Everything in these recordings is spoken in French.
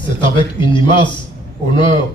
C'est avec une immense honneur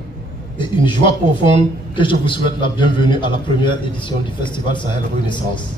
et une joie profonde que je vous souhaite la bienvenue à la première édition du Festival Sahel Renaissance.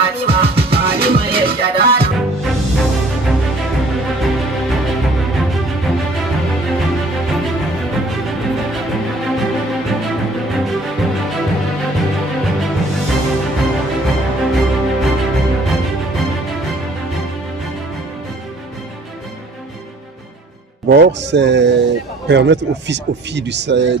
D'abord, c'est permettre aux filles du Sahel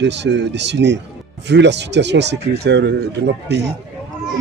de s'unir. Vu la situation sécuritaire de notre pays,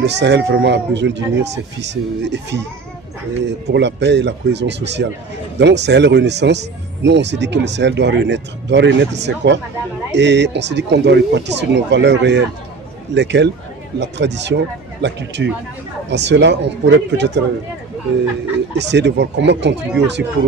le Sahel vraiment a besoin d'unir ses fils et filles pour la paix et la cohésion sociale. Donc, Sahel Renaissance, nous on s'est dit que le Sahel doit renaître. Doit renaître, c'est quoi? Et on s'est dit qu'on doit repartir sur nos valeurs réelles, lesquelles la tradition, la culture. En cela, on pourrait peut-être essayer de voir comment contribuer aussi pour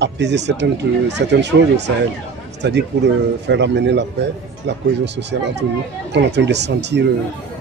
apaiser certaines choses au Sahel, c'est-à-dire pour faire ramener la paix, la cohésion sociale entre nous, qu'on est en train de sentir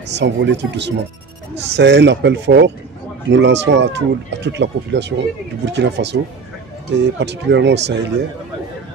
s'envoler tout doucement. C'est un appel fort, nous lançons à toute la population du Burkina Faso, et particulièrement aux Sahéliens,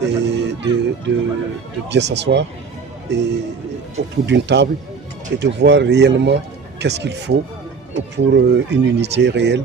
et de bien s'asseoir autour d'une table et de voir réellement qu'est-ce qu'il faut pour une unité réelle,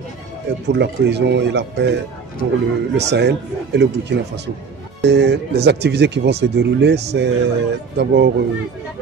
pour la cohésion et la paix pour le Sahel et le Burkina Faso. Et les activités qui vont se dérouler, c'est d'abord,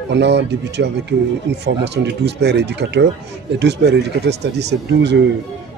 on a débuté avec une formation de 12 pères éducateurs. Les 12 pères éducateurs, c'est-à-dire c'est 12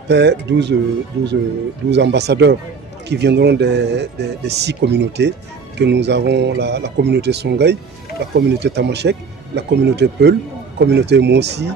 pères, 12 ambassadeurs qui viendront des 6 communautés que nous avons, la communauté Songhai, la communauté Tamashek, la communauté Peul, la communauté Mossi,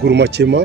Gourmatiema,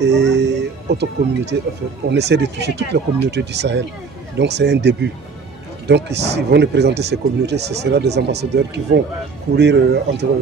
et autres communautés. Enfin, on essaie de toucher toutes les communautés du Sahel. Donc c'est un début. Donc ils vont représenter ces communautés. Ce sera des ambassadeurs qui vont courir entre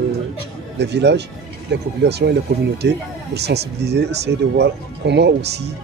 les villages, les populations et les communautés pour sensibiliser, essayer de voir comment aussi.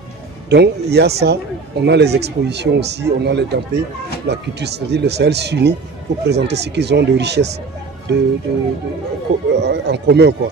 Donc il y a ça, on a les expositions aussi, on a les dampés, la culture, c'est-à-dire le Sahel s'unit pour présenter ce qu'ils ont de richesse en commun, quoi.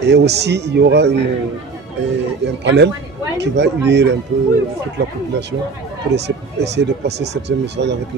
Et aussi il y aura un panel qui va unir un peu toute la population pour essayer de passer certains messages avec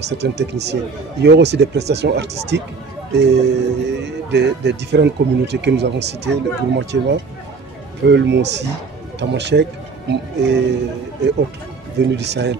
certains techniciens. Il y aura aussi des prestations artistiques des différentes communautés que nous avons citées, le Gourmatiema, Peul, Mossi, Tamashek et autres venus du Sahel.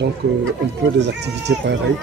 Donc un peu des activités pareilles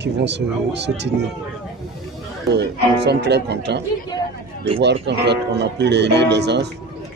qui vont se tenir. Nous sommes très contents de voir qu'en fait on a pu réunir les gens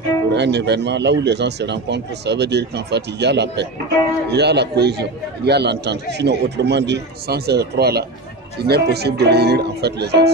pour un événement là où les gens se rencontrent. Ça veut dire qu'en fait il y a la paix, il y a la cohésion, il y a l'entente. Sinon autrement dit, sans ces trois-là, il n'est possible de réunir en fait les gens.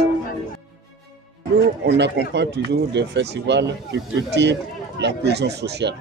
Nous, on accompagne toujours des festivals qui cultivent la cohésion sociale.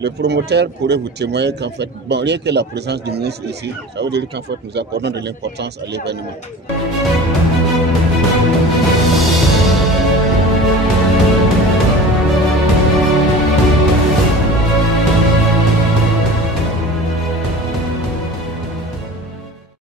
Le promoteur pourrait vous témoigner qu'en fait, rien que la présence du ministre ici, ça veut dire qu'en fait nous accordons de l'importance à l'événement.